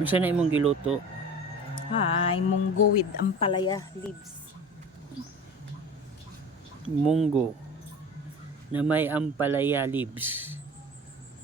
Unsa na imong giluto? Hi, munggo with ampalaya leaves. Munggo na may ampalaya leaves.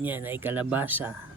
Yan ay kalabasa.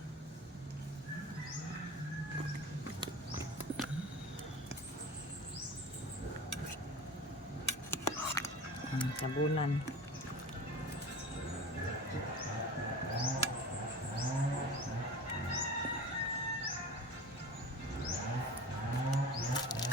Sabunan.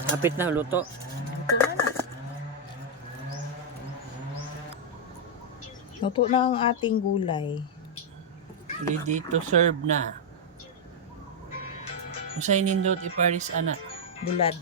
Hapit na luto. Luto na ang ating gulay. Ready to serve na. Unsay nindot iparis ana? Bulad.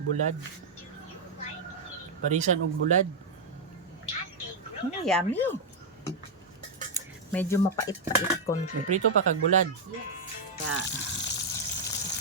Bulad. Parisan og bulad. Yummy. Medyo mapait-pait konti. Prito pa kag bulad. Kaya,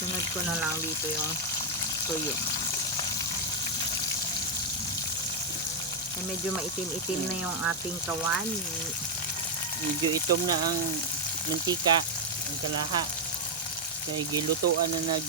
sunod ko na lang dito yung tuyo. Kaya medyo maitim-itim na yung ating kawan. Medyo itom na ang mantika, ang kalaha. Kay gilutoan na nag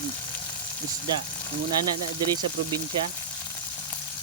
isda. Muna na diri sa probinsya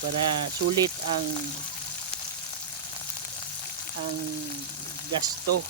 para sulit ang gasto.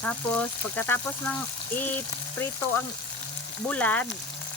Tapos, pagkatapos ng iprito ang bulad,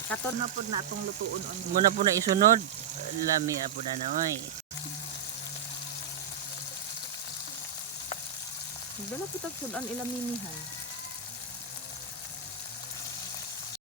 katon na po na itong lutuon. Muna po na isunod. Lami po na naman. Dala po tagsudan ilaminihan.